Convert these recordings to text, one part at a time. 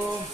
Assalamualaikum.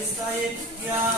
Istahid ya.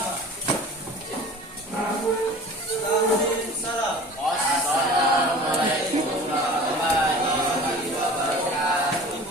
Salam.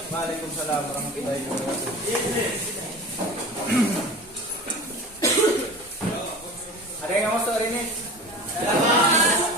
Waalaikumsalam warahmatullahi wabarakatuh. Ada yang nggak masuk hari ini?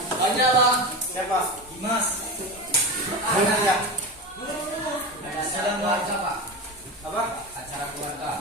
Ada bang. Siapa? Dimas. Ada ya? Salam bang. Apa? Acara keluarga.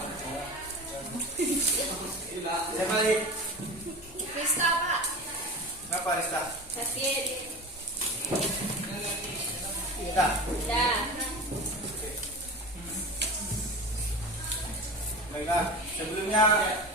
Siapa lagi? Rista Pak, Kenapa Rista? sakit. Kita. Dah. Baiklah. Sebelumnya,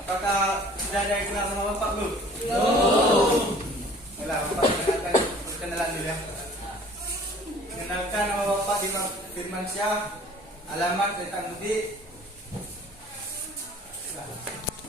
apakah sudah ada yang kenal sama Bapak belum? Belum. Baiklah, Bapak perkenalkan perkenalan dulu ya. Kenalkan nama Bapak Firmansyah, alamat Tentang Budi.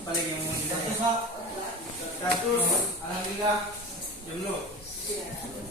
Apa lagi yang mau ditanya? Pak? Status, alhamdulillah, jomblo.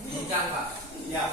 Bujang pak. Ya.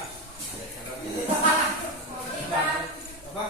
Apa?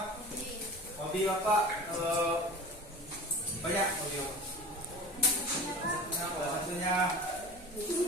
Hobi Bapak banyak hobi Bapak. Salah satunya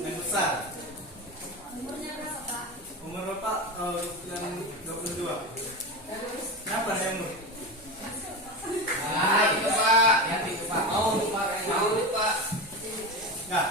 main besar. Umur Bapak yang 22. Kenapa saya umur? Itu pak. Yang itu pak. Mau pak. Mau pak. Enggak.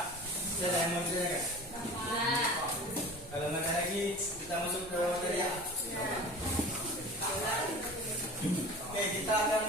Saya ada yang mau ceritakan. Nah, Kalau nggak ada lagi, kita masuk ke materi ya. Oke, kita akan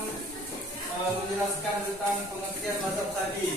menjelaskan tentang pengertian mazhab tadi.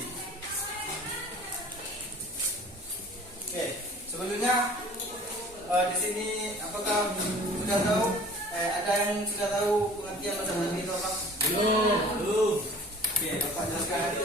Oke, sebelumnya di sini apakah sudah tahu? Ada yang sudah tahu pengertian mazhab tadi itu apa? Belum. Oke, Bapak jelaskan.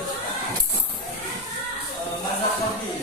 Mazhab tadi.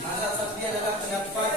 Mazhab Syafi'i adalah pendapat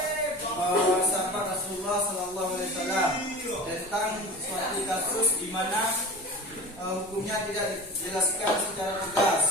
sahabat Rasulullah Sallallahu Alaihi Wasallam tentang suatu kasus di mana hukumnya tidak dijelaskan secara tegas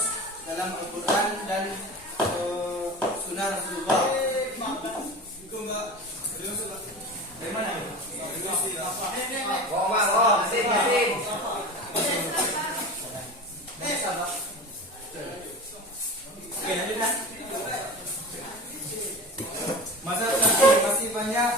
dalam Al-Quran dan Sunnah Rasulullah. Dari mana ini? Oke, lanjutkan. Mazhab Syafi'i masih banyak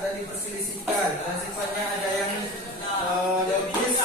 dan diperselisihkan dan sifatnya ada yang logis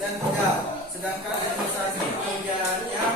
dan tidak. Sedangkan ilmu Syafi'i pengertiannya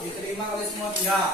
diterima oleh semua pihak.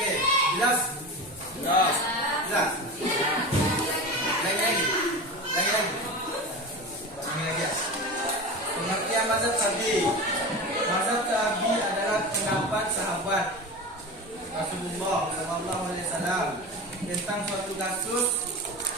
Oke, jelas? Jelas. Lagi. Ini lagi ya. Pengertian mazhab Syafi'i. Mazhab Syafi'i adalah pendapat sahabat Rasulullah Sallallahu Alaihi Wasallam tentang suatu kasus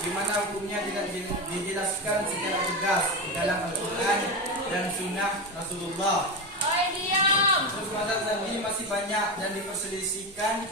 di mana hukumnya tidak dijelaskan secara tegas dalam Al-Quran dan Sunnah Rasulullah. Terus mazhab Syafi'i masih banyak dan diperselisihkan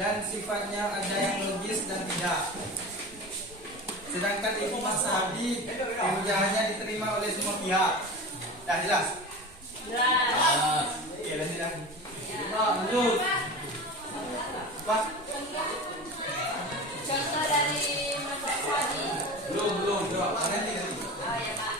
dan sifatnya ada yang logis dan tidak. Sedangkan ijma Syafi'i hujahnya diterima oleh semua pihak. Dah jelas? Oke, lanjut lagi. Lanjut. Apa? contoh dari mazhab Syafi'i. Belum. Nanti. Oh ya Pak.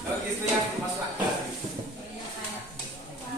Kalau gitu yang masuk akal.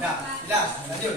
Dah, jelas. Lanjut.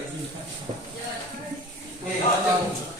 Oke, lanjut.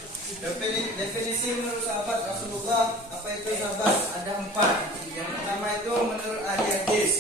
Definisi menurut sahabat Rasulullah, apa itu sahabat? Ada 4. Yang pertama itu menurut ahli hadis.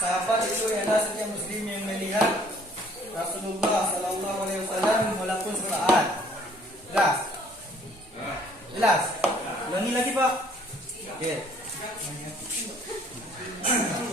Sahabat itu adalah setiap muslim yang melihat Rasulullah Sallallahu Alaihi Wasallam walaupun saat. Jelas. Ulangi lagi Pak. Oke.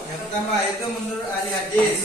Yang pertama itu menurut ahli hadis.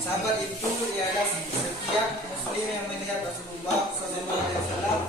Sahabat itu ialah setiap muslim yang melihat Rasulullah Sallallahu Alaihi Wasallam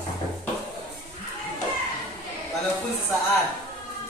walaupun sesaat.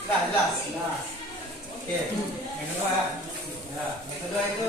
Jelas. Oke. Yang kedua. Yang kedua itu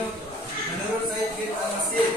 menurut Sayyid bin Al-Masih.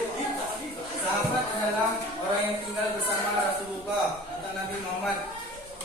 Sahabat adalah orang yang tinggal bersama Rasulullah atau Nabi Muhammad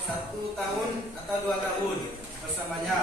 1 tahun atau 2 tahun bersamanya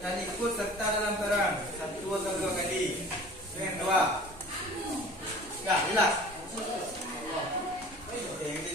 dan ikut serta dalam perang 1 atau 2 kali. Yang kedua. Jelas.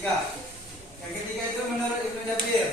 ketiga. Yang ketiga itu menurut Ibnu Jabir,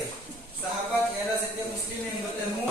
sahabat ialah setiap muslim yang bertemu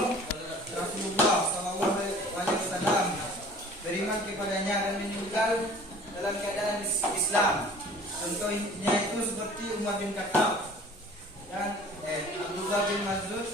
Rasulullah sallallahu alaihi wasallam, beriman kepadanya dan meninggal dalam keadaan Islam. Contohnya itu seperti Umar bin Khattab dan Abdullah bin Mas'ud,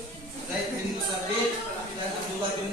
Zaid bin Sabit dan Abdullah bin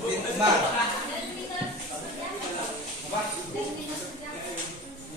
Umar. Apa?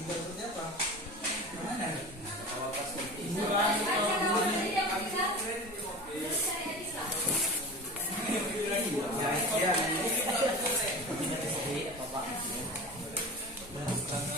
Maksudnya apa? Mana?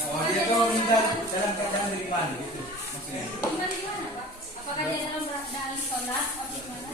Oh, dia tuh meninggal dalam keadaan beriman gitu maksudnya. Gimana gimana Pak? Apakah dia dalam sholat atau gimana?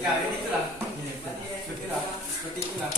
Ya, ini itulah. Seperti itulah.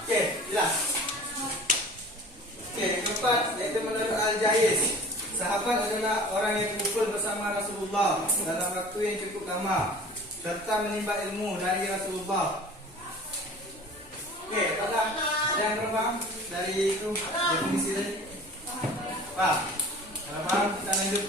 Oke, jelas. Oke, yang keempat yaitu menurut Al-Jaiz, sahabat adalah orang yang kumpul bersama Rasulullah dalam waktu yang cukup lama serta menimba ilmu dari Rasulullah. Oke, ada yang berbang dari itu definisi tadi. Pak, kalau paham kita lanjut.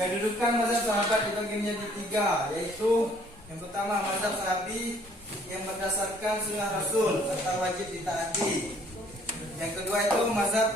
Kedudukan mazhab sahabat dibagi menjadi tiga, yaitu yang pertama mazhab sahabi yang berdasarkan sunnah Rasul atau wajib ditaati. Yang kedua itu mazhab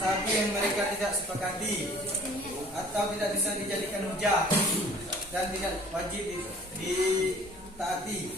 sahabi yang mereka tidak sepakati atau tidak bisa dijadikan hujah dan tidak wajib ditaati.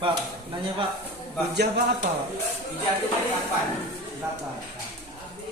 Pak, nanya Pak, hujah Pak apa? Hujah itu dari kapan?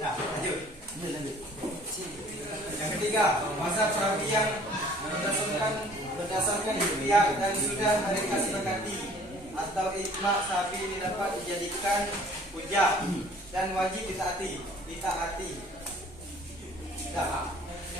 Nah, lanjut. Yang ketiga, mazhab sahabi yang berdasarkan ijtihad dan sudah mereka sepakati atau ijma sahabi ini dapat dijadikan hujah dan wajib ditaati.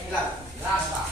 Jelas, Pak.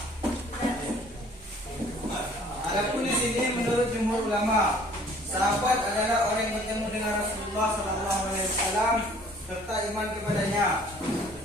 Adapun di sini menurut jumhur ulama, sahabat adalah orang yang bertemu dengan Rasulullah SAW serta iman kepadanya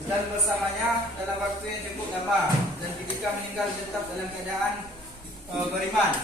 dan bersamanya dalam waktu yang cukup lama dan ketika meninggal tetap dalam keadaan beriman.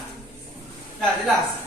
Nah, jelas.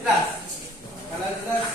Jelas. Kalau jelas,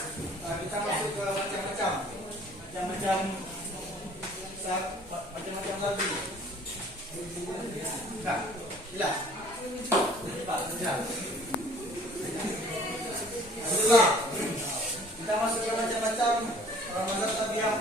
kita masuk ke macam-macam lagi. Nah, jelas. Jelas. Kita masuk ke macam-macam mazhab tabi'ah.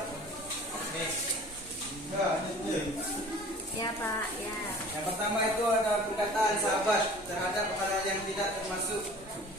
Ya Pak, ya. Yang pertama itu ada perkataan sahabat terhadap hal yang tidak termasuk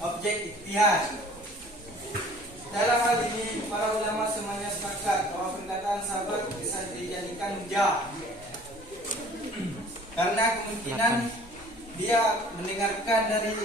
objek ijtihad. Dalam hal ini para ulama semuanya sepakat bahwa perkataan sahabat bisa dijadikan hujah karena kemungkinan dia mendengarkan dari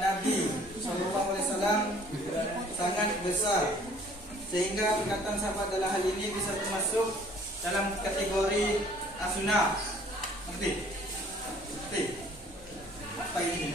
Nabi SAW sangat besar, sehingga perkataan sahabat dalam hal ini bisa termasuk dalam kategori as-sunnah. Ngerti? Apa ini?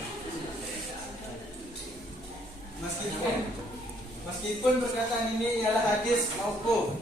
Meskipun perkataan ini ialah hadis mauquf,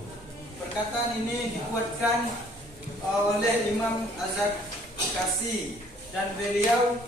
perkataan ini dikuatkan oleh Imam Az-Zakasi dan beliau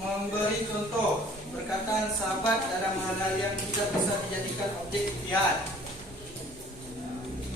memberi contoh perkataan sahabat dalam hal-hal yang tidak bisa dijadikan objek ijtihad.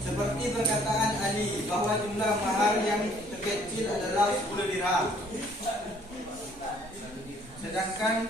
Seperti perkataan Ali bahwa jumlah mahar yang terkecil adalah 10 dirham. Sedangkan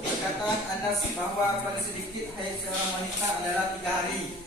perkataan Anas bahwa paling sedikit haid seorang wanita adalah 3 hari.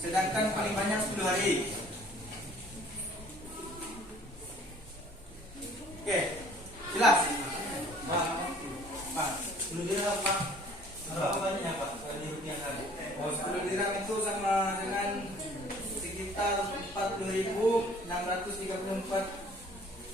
Sedangkan paling banyak 10 hari. Oke, jelas? Pak, 10 dirham Pak. Berapa banyaknya Pak? Oh, 10 dirham itu sama dengan sekitar 40.634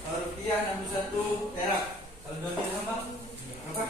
rupiah 61 perak. Kalau 2 dirham Pak? Berapa?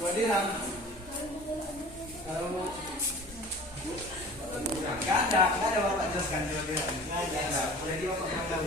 2 dirham. Kalau nggak ada Bapak jelaskan 2 dirham. Nggak ada. Jadi Bapak nggak tahu.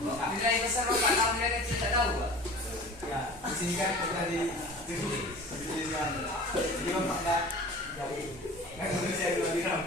Nilai besar Bapak, kalau nilai kecil tidak tahu Pak. Ya, di sini kan kita di jadi Bapak nggak bisa 2 dirham.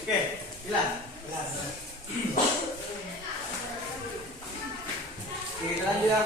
Oke, jelas. Oke, kita lanjut ya.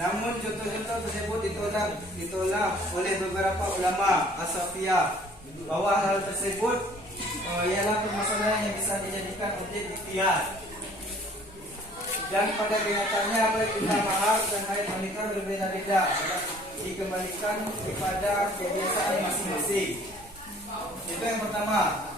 Namun contoh-contoh tersebut ditolak oleh beberapa ulama asafiyah bahwa hal tersebut ialah permasalahan yang bisa dijadikan objek ijtihad. Dan pada kenyataannya baik kita mahar dan haid wanita berbeda-beda, dikembalikan kepada kebiasaan masing-masing. Itu yang pertama.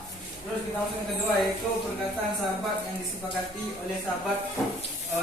Terus kita masuk yang kedua, yaitu perkataan sahabat yang disepakati oleh sahabat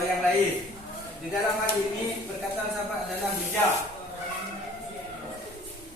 yang lain. Di dalam hal ini perkataan sahabat adalah bijak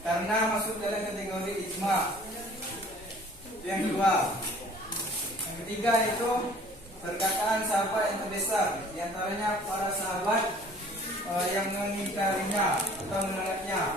karena masuk dalam kategori ijma. Itu yang kedua. Yang ketiga yaitu perkataan sahabat yang terbesar, di antaranya para sahabat yang mengingkarinya atau menolaknya.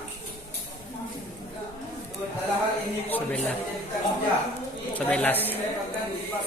Dalam hal ini pun bisa dijadikan hujah. Ini merupakan ijma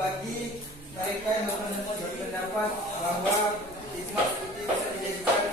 bagi mereka yang berpendapat bahwa ijma seperti bisa dijadikan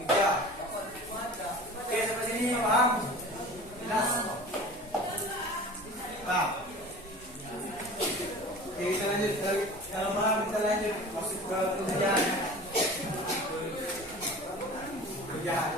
hujah. Oke, sampai sini paham? Jelas? Paham? Oke, kita lanjut. Kalau paham kita lanjut masuk ke hujan. Hujan.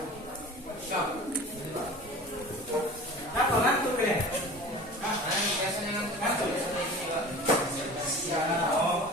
Kenapa ngantuk kalian? Biasanya ngantuk. Ya, oh.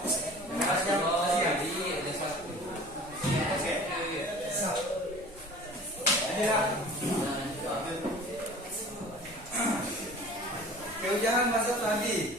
Kehujahan mazhab tadi.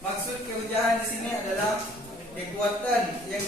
Maksud kehujahan di sini adalah kekuatan yang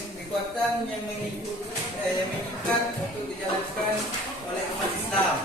mengikat untuk dijalankan oleh umat Islam,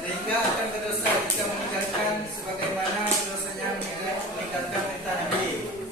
sehingga akan berdosa jika meninggalkan sebagaimana berdosanya meninggalkan perintah Nabi.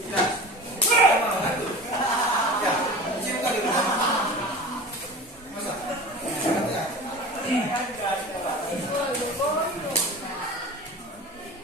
Jelas? Sama satu. Ya, cium kali dulu. Masa?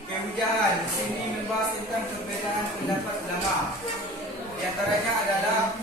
Kehujahan di sini membahas tentang perbedaan pendapat ulama. Di antaranya adalah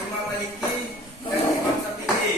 Imam Maliki dan Imam Syafi'i.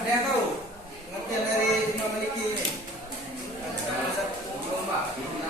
Ada yang tahu pengertian dari Imam Maliki ini? Ada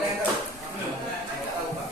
yang tahu? Tahu Pak?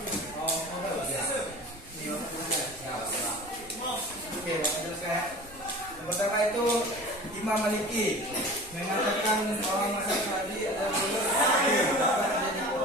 Oke, teruskan. Yang pertama itu Imam Maliki mengatakan bahwa mazhab tadi adalah dapat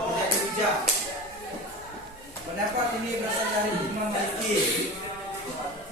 menjadi hujah. Pendapat ini berasal dari Imam Maliki,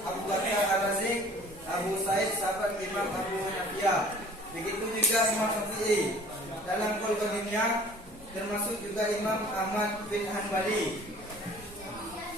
Abu Bakar Al-Razik, Abu Said sahabat Imam Abu Hanifah. Begitu juga Imam Syafi'i. Dalam qaul qadimnya termasuk juga Imam Ahmad bin Hanbali.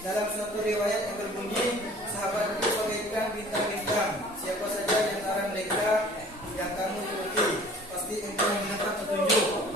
Dalam suatu riwayat yang berbunyi, sahabat itu bagaikan bintang-bintang. Siapa saja di antara mereka yang kamu ikuti, pasti engkau mendapat petunjuk.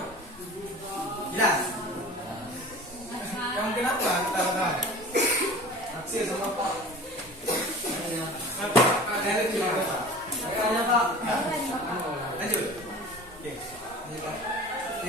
Jelas? Kamu kenapa? Tahu-tahu. Aksi sama Pak. Ada lagi Pak. Ada Pak. Lanjut. Oke.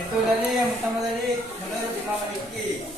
Itu tadi yang pertama tadi menurut Imam Maliki.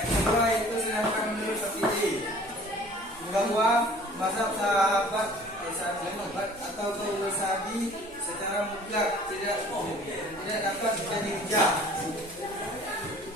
Yang kedua itu sedangkan menurut Syafi'i bahwa mazhab sahabat atau qaul sahabi secara mutlak tidak dapat menjadi hujah.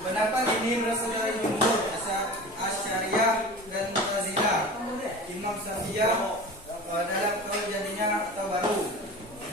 Pendapat ini berasal dari jumhur Asy'ariyah dan Mu'tazilah. Imam Syafi'i dalam qaul jadinya atau baru,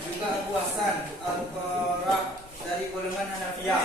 juga Abu Hasan Al-Qurra dari golongan Hanafiyah.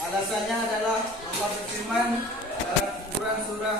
Alasannya adalah Allah berfirman dalam Quran surah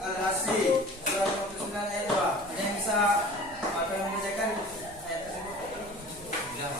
Al-Hasy surah 29 ayat 2. Ada yang bisa membacakan ayat tersebut? Ada.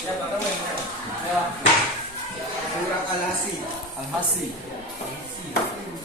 Siapa kamu yang surah Al-Hasy. Al-Hasi.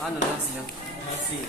Ano Al-Hasi ya? Al-Hasy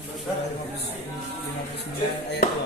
59 ayat 2.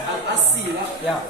Al-Hasi lah. Ya.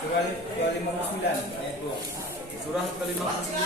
Surah 59 ayat 2. Surah ke-59.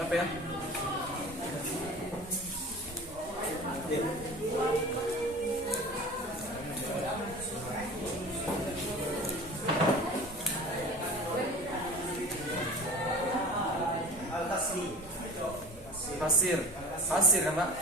Apa ya? Ya. Kasir. Kasir kan, Pak?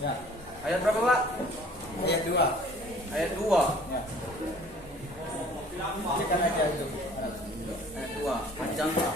Ya. Ayat berapa, Pak? Ayat 2. Ayat 2. Ya. Cekkan aja itu. Ayat 2. Panjang, Pak.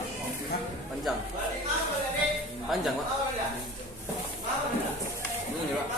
Panjang. Panjang, Pak. Ini, Pak.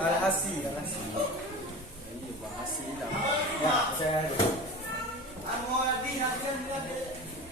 Al-Hasi. Ini bahasa hilang. Ya, saya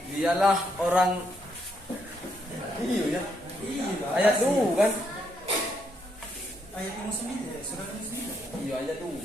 Dialah orang iya ya. Ayat 2 kan? ayat 59, surat 59. Iya, ayat 2.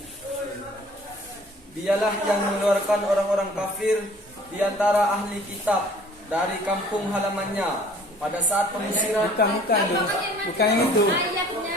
Dialah yang mengeluarkan orang-orang kafir di antara ahli kitab dari kampung halamannya pada saat pengusiran. Bukan yang itu. Ayatnya, coy.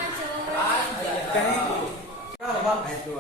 Bukan yang itu. Berapa, Pak? Ayat 2.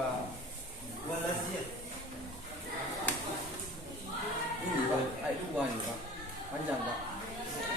Ini, Pak. Ayat 2 ini, Pak. Panjang, Pak.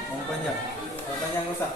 Mau panjang. Kalau panjang rusak.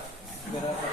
Biar apa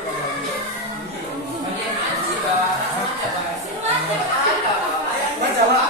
Baca, Pak.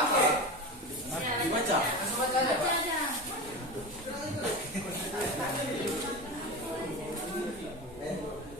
Dibaca. Baca aja.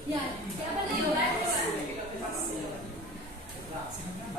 Ya, siapa Leo?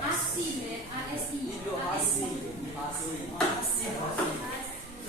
Asi, men. ASI.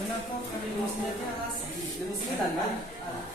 Kenapa kali musnadnya Asir? Musnadan kan?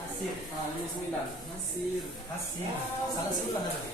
Asir. Ini 9. Nasir. Asir. Salah surat apa?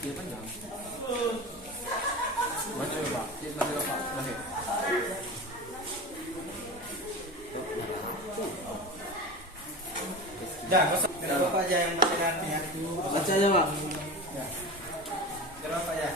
Dia panjang. Baca, Pak. Dia baca, Pak. Terakhir. Ya, biar Bapak aja yang baca artinya. Baca aja, Pak. Ya. Biar Bapak ya.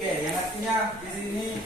Oke, yang artinya di sini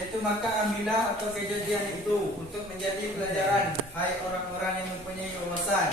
yaitu maka ambillah atau kejadian itu untuk menjadi pelajaran, hai orang-orang yang mempunyai wawasan.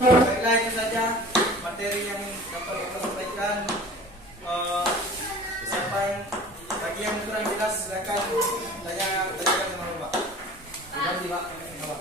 Baiklah, itu saja materi yang dapat kita sampaikan. Siapa yang bagi yang kurang jelas silakan tanyakan sama Bapak. Ganti, Pak. Bapak.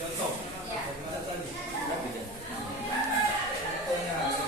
Contoh. Ya. Contohnya.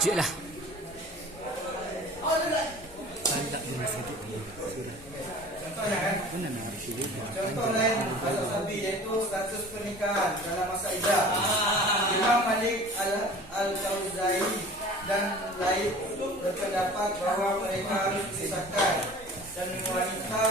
Cik lah. Contohnya kan? Contoh lain atau sabi yaitu status pernikahan dalam masa idah. Imam Malik Al-Kauzai dan lain berpendapat bahwa mereka harus disisahkan dan wanita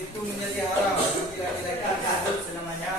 itu menjadi haram bagi laki-laki tersebut selamanya.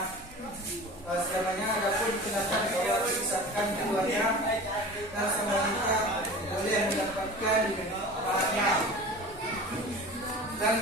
Selamanya adapun dikenakan bahwa disisahkan keduanya dan semua wanita boleh mendapatkan pahalanya. Dan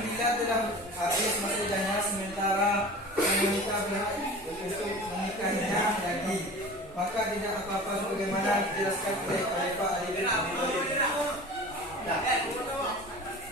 bila telah habis masa idahnya sementara wanita berhak untuk menikahinya lagi, maka tidak apa-apa sebagaimana dijelaskan oleh Khalifah Ali bin Abi Thalib. Dah.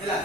Jelas.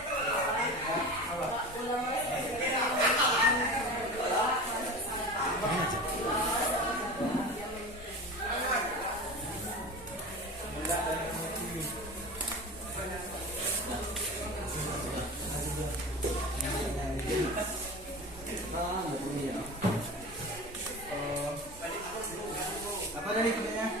Apa tadi pertanyaannya?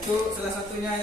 Itu salah satunya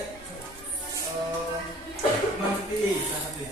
Imam Syafi'i salah satunya.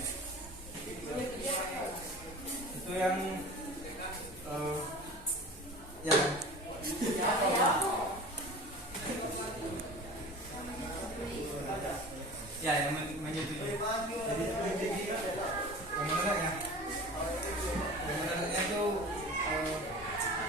Itu yang yang menyetujui. Jadi yang menolak ya. Yang menolaknya itu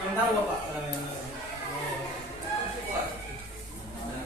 belum tahu Bapak.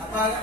Apa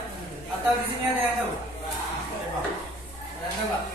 atau di sini ada yang tahu? Ada yang tahu Pak?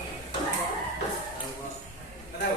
Tidak tahu.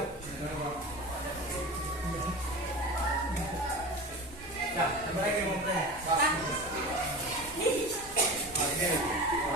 Nah, apa lagi mau bertanya?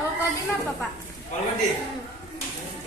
Kalau Qadim apa, Pak? Kalau Qadim?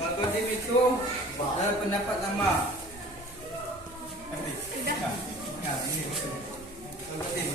Kalau Qadim itu dalam pendapat lama. Sudah. Nah, ini Kalau Qadim.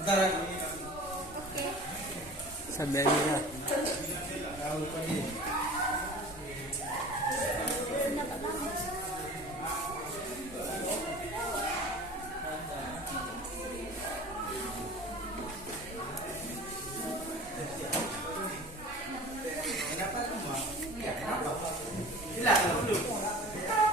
Bentar. Oke. Sambil ya. Kalau Qadim. Pendapat lama.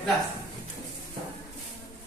Jelas.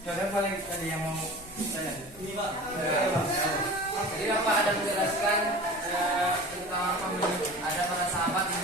Yang paling tadi yang mau tanya. Ini Pak. Jadi Bapak ada menjelaskan tentang apa ada para sahabat yang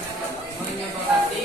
menyepakati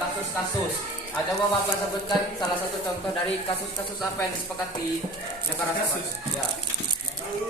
kasus-kasus. Ada Bapak sebutkan salah satu contoh dari kasus-kasus apa yang disepakati oleh para sahabat? Ya.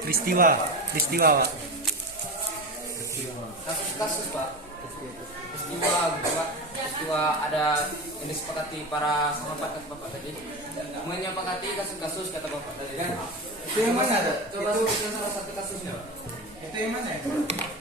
Peristiwa, Pak. Kasus-kasus Pak. Peristiwa gitu Pak. Peristiwa ada yang disepakati para sahabat kata Bapak tadi. Menyepakati kasus-kasus kata Bapak tadi kan. Itu yang mana ada? Coba sebutkan salah satu kasusnya. Itu yang mana?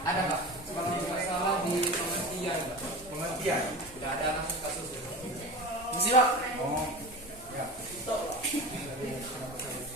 Ada Pak. Kalau masalah di pengertian Pak. Pengertian. Tidak ada kasus-kasus. Mesti Pak. Oh. Ya. Satu kasus.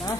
Hah?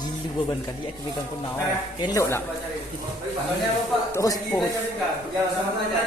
Gila beban kali aku pegang kau naon. Elok lah. Soalnya Bapak Terus lagi pun. belajar juga. Ya, sama saja.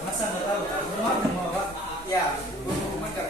Masa nggak tahu? Rumah Pak. Ya, rumah kan.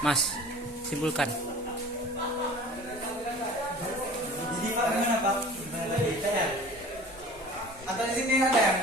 Mas, simpulkan. Jadi Pak gimana Pak? Gimana lagi? Tanya. Atau di sini ada yang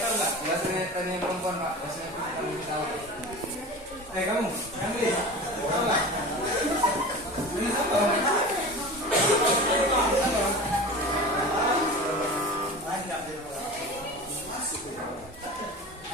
tahu nggak? Biasanya tanya perempuan Pak. Biasanya kita tahu. Kamu, ini tahu nggak? Ini siapa?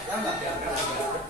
Tahu nggak? PR aja Pak.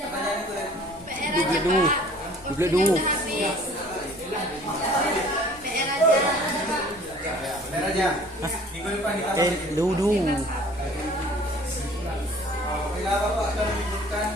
Pertanyaan itu deh. PR Duduk aja dulu. Pak. Duduk dulu. Waktunya udah habis. PR aja. Benar aja. Minggu depan kita Dulu. Bila Bapak akan menyebutkan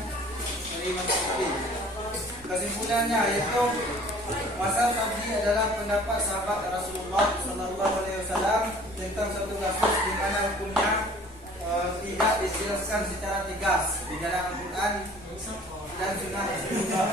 dari Imam Syafi'i. Kesimpulannya yaitu mazhab Syafi'i adalah pendapat sahabat Rasulullah Sallallahu Alaihi Wasallam tentang satu kasus di mana hukumnya tidak dijelaskan secara tegas di dalam Al-Quran dan Sunnah Rasulullah.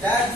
Dan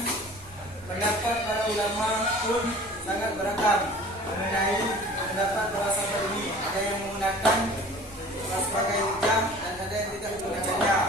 pendapat para ulama pun sangat beragam mengenai pendapat para sahabat ini. Ada yang menggunakan sebagai hujah dan ada yang tidak menggunakannya.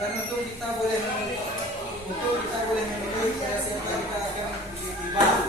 Dan untuk kita boleh memilih siapa kita akan ditimbang.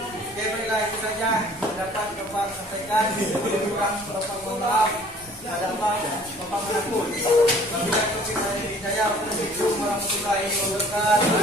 Oke, baiklah itu saja pendapat Bapak sampaikan. Kurang Bapak mohon maaf. Ada apa? Bapak menakut. Wabillahi taufiq wal hidayah. Wassalamualaikum warahmatullahi wabarakatuh.